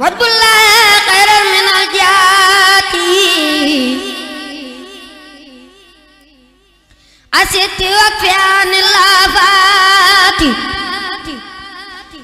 وابدلله خيرا من الجات أسدت وكفي عن اللافات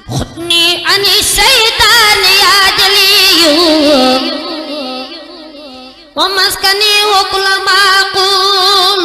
خذني عن الشيطان يا جلي ومسكني وكل ما أقول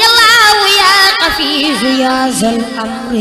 يا الله يا حفيظ يا ذا الأمر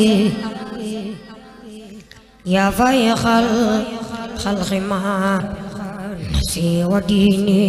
يا فيخ الخلق ما نفسي وديني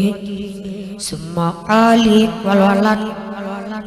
ثم علي والولد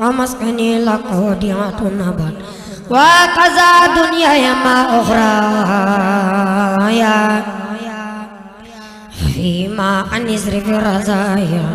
ومسكني لك وديعة نبات وكذا دنيا ما أخرى يا فيما أن يسرف رزايا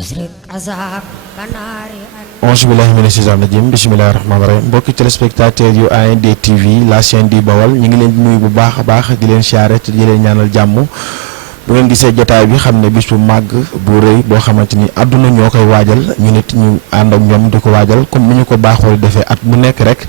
أسرق عذاب بناري Auzu billahi mina shaytaani rajim bismillahir rahmanir rahim mbokki téléspectateurs yu AND TV la chaîne di Bawal ñu ngi leen di nuyu bu baax a baax di leen siyaare te di leen ñaanal jàmm bu ngeen gisee jotaay bi xam ne bis bu màgg bu rëy boo xamante ni àdduna ñoo koy waajal ñu nit ñu ànd ak ñoom di ko waajal comme ni ñu ko baaxoo defee at mu nekk rek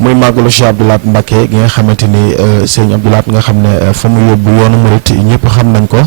muy màggalu Cheikh Abdou Lahad Mbacké gi nga xamante ni sëñ Abdou Lahad nga xam ne fa mu yóbbu yoonu murit ñëpp xam nañ ko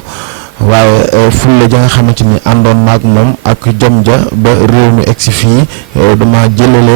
waaye fulla ja nga xamante ni àndoon naag moom ak jom ja ba réew mi egsi fii dama jëlale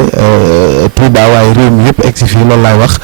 Touba waaye réew mi yëpp egsi fii loolu laay wax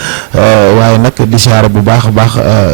waaye nag di siyaare bu baax a baax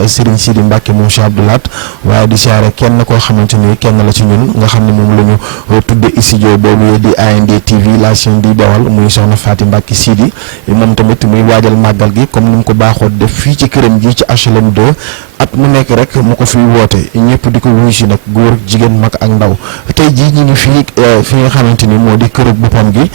Serigne Sidi Mbacké moom Cheikh Abdou Lahad waaye di siyaare kenn koo xamante ni kenn la ci ñun nga xam ne moom la ñu tudde studio boobu di AND TV la chaîne di Bawal muy soxna Faty Mbacké Sidi moom tamit muy waajal màggal gi comme ni mu ko baaxoo def fii ci këram gi ci HLM 2 at mu nekk rek mu ko fiy woote ñëpp di ko wuyu si nag góor jigéen mag ak ndaw tey jii ñu ngi fii fi nga xamante ni moo di kërug boppam gi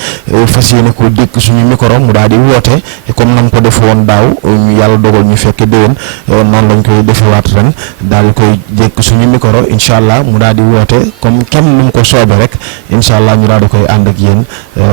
fas yéene ko dékk suñu micro mu daal di woote comme nam ko def woon daaw ñu yàlla dogal ñu fekke déwén noonu lañ koy defewaat ren daal di koy dékk suñu micro incha allah mu daal di woote comme kenn nu mu ko soobee rek incha allah ñu daal di koy ànd ak yéen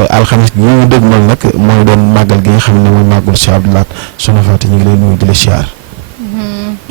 alxames gi ñu dégmal nag mooy doon màggal gi nga xam ne mooy màggul Cheikh Abdou Lahad soxna Faty ñu ngi lay nuyu di la siyaar.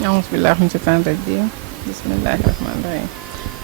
A'uuzu billaahi mina shaytaani rajiim bismillaahi rahmaani rahiim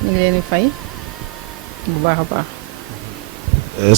ñu ngi leen di fay bu baax a baax.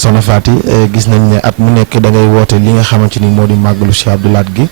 soxna Faty gis nañ ne at mu nekk da ngay woote li nga xamante ni moo di màggalu Cheikh Abdou Lahad gi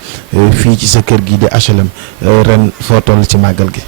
fii ci sa kër gi di HLM ren foo toll ci màggal gi.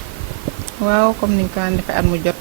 waaw comme niñ ko daan defee at mu jot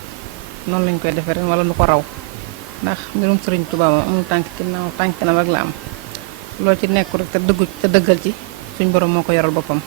noonu lañ koy defee ren wala nu ko raw ndax mbirum Sëriñ Tuubaa moom amul tànk ginnaaw tànk kanam rek la am loo ci nekk rek te dëggal ci suñ borom moo ko yoral boppam.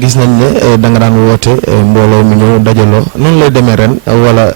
gis nañ ne da nga daan woote mbooloo mi ñëw dajaloo noonu lay demee ren wala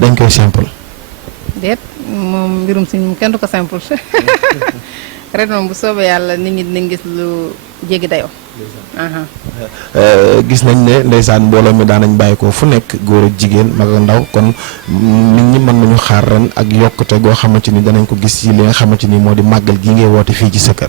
dañ koy simple. déet moom mbirum suñ kenn du ko simple ren moom bu soobee yàlla nit ñi dinañ gis lu jéggi dayoo. gis nañ ne ndeysaan mbooloo mi daan nañ bàyyi ko fu nekk góor ak jigéen mag ak ndaw kon nit ñi mën nañu xaar ren ak yokkute goo xamante ni danañ ko gis ci li nga xamante ni moo di màggal gi ngay woote fii ci sa kër.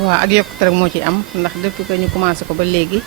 waaw ak yokkute rek moo ci am ndax depuis que ñu commencé ko ba léegi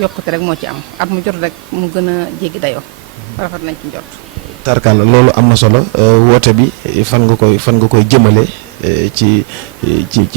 yokkute rek moo ci am at mu jot rek mu gën a jéggi dayoo rafet nañ ci njort. tarkal loolu am na solo woote bi fan nga koy jëmale ci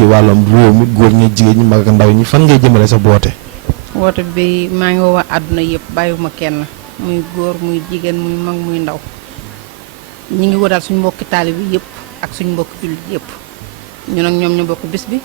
wàllum réew mi góor ñi jigéen ñi mag ak ndaw ñi fan ngay jëmale sa woote. woote bi maa ngi woo àdduna yëpp bàyyiwuma kenn muy góor muy jigéen muy mag muy ndaw ñi ngi woo daal suñu mbokki taalibe bi yëpp ak suñu mbokki jullit yëpp ñun ak ñoom ñu bokk bis bi.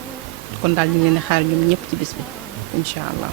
kon daal ñu ngi leen di xaar ñoom ñëpp ci bis bi incha allah.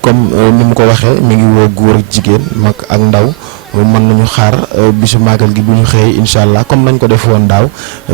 comme ni mu ko waxee mi ngi woo góor jigéen mag ak ndaw mën nañu xaar bisu màggal gi bu ñu xëyee incha allah comme nañ ko def woon daaw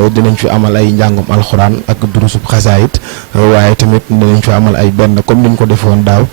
dinañ fi amal ay njàngum alxuraan ak durusub xasaayit waaye tamit dinañ fi amal ay benn comme ni ñu ko def woon daaw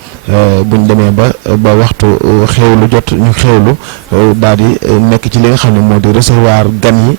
buñ demee ba waxtu xewlu jot ñu xewlu daal di nekk ci li nga xam ne moo di recevoir gan yi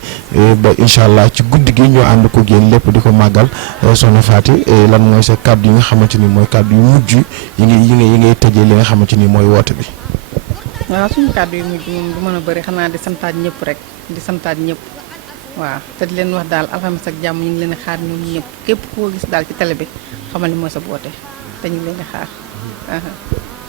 ba incha allah ci guddi gi ñu ànd ko génn lépp di ko màggal soxna Faty lan mooy sa kàddu yi nga xamante ni mooy kàddu yu mujj yi ngay tëjee li nga xamante ni mooy woote bi. waaw suñu kàddu yu mujj moom du mën a bëri xanaa di santaat ñëpp rek di santaat ñëpp waaw te di leen wax daal alxames ak jàmm ñu ngi leen di xaar ñoom ñëpp képp koo gis daal ci télé bi xamal ni mooy sa woote te ñu ngi leen di xaar.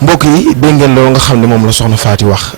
mbokk yi dégg ngeen loolu nga xam ne moom la soxna Faty wax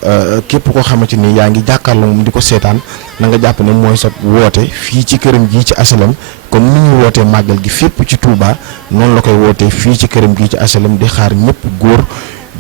képp koo xamante ni yaa ngi jàkkaarloo moom di ko seetaan na nga jàpp ne mooy sa woote fii ci këram gii ci HLM comme ni ñu wootee màggal gi fépp ci Touba noonu la koy wootee fii ci këram gii ci HLM di xaar ñëpp góor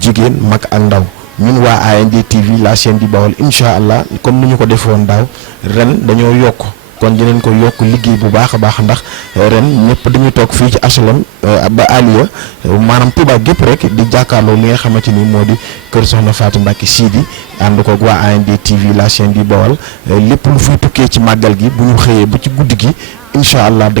jigéen mag ak ndaw ñun waa AND TV la chaîne di Bawal incha allah comme ni ñu ko defoon daaw ren dañoo yokk kon dinañ ko yokk liggéey bu baax a baax ndax ren ñëpp dañuy toog fii ci HLM ba Aliya maanaam Touba gépp rek di jàkkaarloo li nga xamante ni moo di kër Soxna Faty Mbacké Sidy ànd koog waa AND TV la chaîne du Baol lépp lu fuy tukkee ci màggal gi bu ñu xëyee ba ci guddi gi incha allah da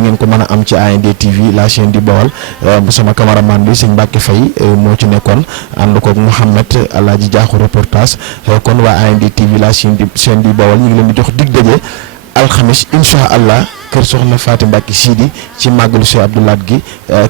ngeen ko mën a am ci AND TV la chaîne du Baol sama cameraman bi sëñ Mbacke Faye moo ci nekkoon ànd koog Mouhamed Alaaji Jaaxu reportage kon waa AND TV la chaîne du Baol ñu ngi leen di jox dig daje alxamis incha allah kër Soxna Faty Mbacké Sidy ci màggalu Cheikh Abdou Lahad gi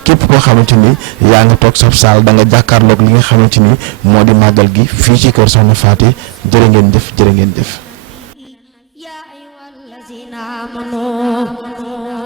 képp koo xamante ni yaa nga toog sab saal da nga jàkkaarloog li nga xamante ni moo di màggal gi fii ci kër Soxna Faty jërë ngeen jëf jërë ngeen jëf.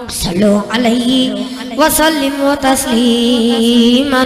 صلوا عليه وسلموا تسليما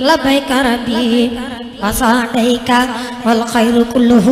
لبيك ربي وسعديك والخير كله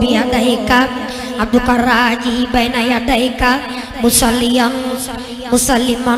بيديك عبدك الراجي بين يديك مصليا مسلما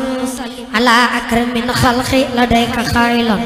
على أكرم الخلق لديك خيلا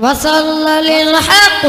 وصل للحق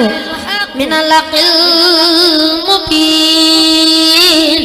من الحق المبين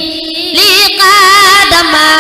لقاد ما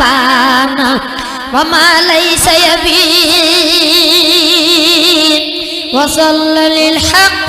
بان وما ليس يبين وصل للحق